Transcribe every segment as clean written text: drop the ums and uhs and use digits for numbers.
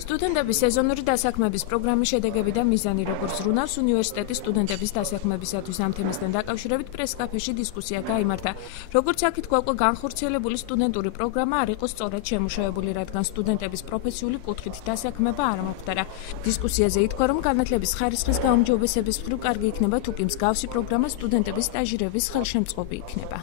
სტუდენტების სეზონური დასაქმების პროგრამის შედეგები და მიზანი როგორც ზრუნავს უნივერსიტეტის სტუდენტების დასაქმებისათვის ამ თემასთან დაკავშირებით პრეს-კაფეში დისკუსია გაიმართა. Როგორც აქ თქვა, უკვე განხორციელებული სტუდენტური პროგრამა არ იყო სწორად შემუშავებული, რადგან სტუდენტების პროფესიული კუთხით დასაქმება არ მომხდარა. დისკუსიაზე ითქვა, რომ განათლების ხარისხის გაუმჯობესების მხრივ კარგი იქნება, თუკი მსგავსი პროგრამა სტუდენტების სტაჟირების ხელშემწყობი იქნება.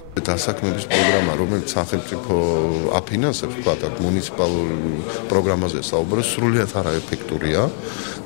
დასაქმების პროგრამა, რომელიც სახელმწიფო აფინანსებს, ვთქვათ, მუნიციპალურ პროგრამაზე საუბარს, სრულიად არაეფექტურია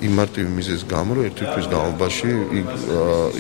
იმ მარტივი მიზეზის გამო, რომ ერთი თვის განმავლობაში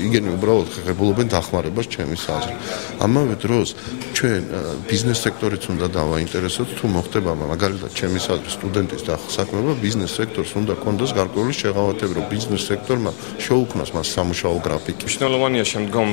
იგენი უბრალოდ ხეხებულობენ დახმარებას ჩემის აზრით. ამავე დროს ჩვენ ბიზნეს სექტორიც უნდა დავაინტერესოთ, თუ მოხდება მაგალითად ჩემის აზრით სტუდენტის დასაქმება, ბიზნეს სექტორს უნდა კონდეს გარკვეული შეღავათები, რომ ბიზნეს სექტორმა შეუქმნას მას სამუშაო გრაფიკი. მნიშვნელოვანია შემდგომ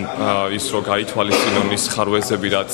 ის, რომ გაითვალისწინონ ის ხარვეზები, რაც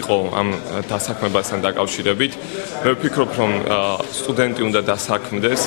იყო ამ დასაქმებასთან დაკავშირებით. მე ვფიქრობ, რომ სტუდენტი უნდა დასაქმდეს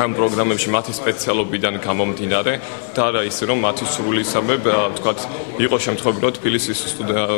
ამ პროგრამებში მათი სპეციალობიდან გამომდინარე და არა ისე, რომ მათი სრულისამებრ, ვთქვათ, იყო შემთხვევები, რომ თბილისის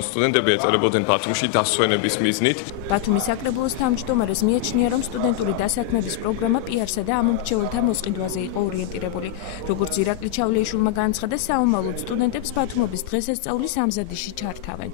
სტუდენტები ეწერებოდნენ ბათუმში დასვენების მიზნით. ბათუმის საკრებულოს თავმჯდომარეს მიაჩნია, რომ სტუდენტური დასაქმების პროგრამა პიარსა და ამომრჩეველთა მოსყიდვაზე იყო ორიენტირებული. როგორც ირაკლი ჩავლეიშვილმა განაცხადა, საომალოდ სტუდენტებს ბათუმობის დღესასწაულის ამზადიში ჩართავენ.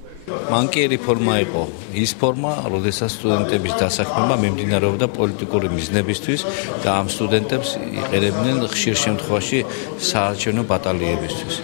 მან კი ერი ფორმა იყო ის ფორმა, როდესაც სტუდენტების დასაქმება მიმდინარეობდა პოლიტიკური მიზნებისთვის და ამ სტუდენტებს იყენებდნენ ხშირ შემთხვევაში საარჩევნო ბატალიებისთვის.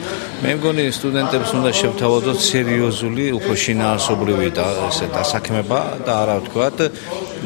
მე მგონი სტუდენტებს უნდა შევთავაზოთ სერიოზული, უფრო შინაარსობრივი დასაქმება და არა ვთქვათ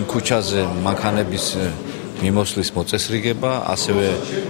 ქუჩაზე მანქანების მიმოსვლის მოწესრიგება, ასევე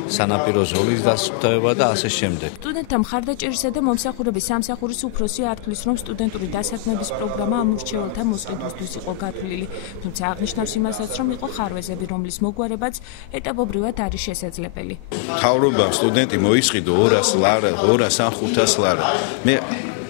სანაპირო ზოლის დასუფთავება და ასე შემდეგ. სტუდენტთა მხარდაჭერისა და მომსახურების სამსახურის უფროსი ართulis, რომ სტუდენტური დასაქმების პროგრამა ამორჩეველთა მოსყიდვისთვის იყო გათვლილი, თუმცა აღნიშნავს იმასაც, რომ იყო ხარვეზები, რომლის მოგვარებაც ეტაპობრივად არის შესაძლებელი. მთავრობამ სტუდენტი მოისყიდო 200 ლარა, 200 ან 500 ლარა. მე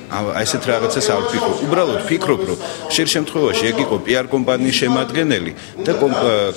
ასეთ რაღაცას არ ვფიქრობ. უბრალოდ ვფიქრობ, რომ ხშირ შემთხვევაში ეგ იყო PR კომპანიის შემადგენელი და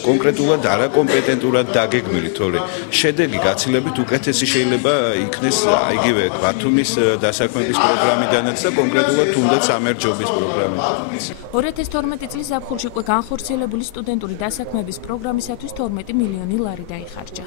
კონკრეტულად არაკომპეტენტურად დაგეგმილი, თორე შედეგი გაცილებით უკეთესი შეიძლება იქნეს იგივე ბათუმის დასაქმების პროგრამიდანაც და კონკრეტულად თუნდაც სამერთჯობის პროგრამიდანაც. 2012 წლის ზაფხულში უკვე განხორციელებული სტუდენტური დასაქმების პროგრამისათვის 12 მილიონი ლარი დაიხარჯა.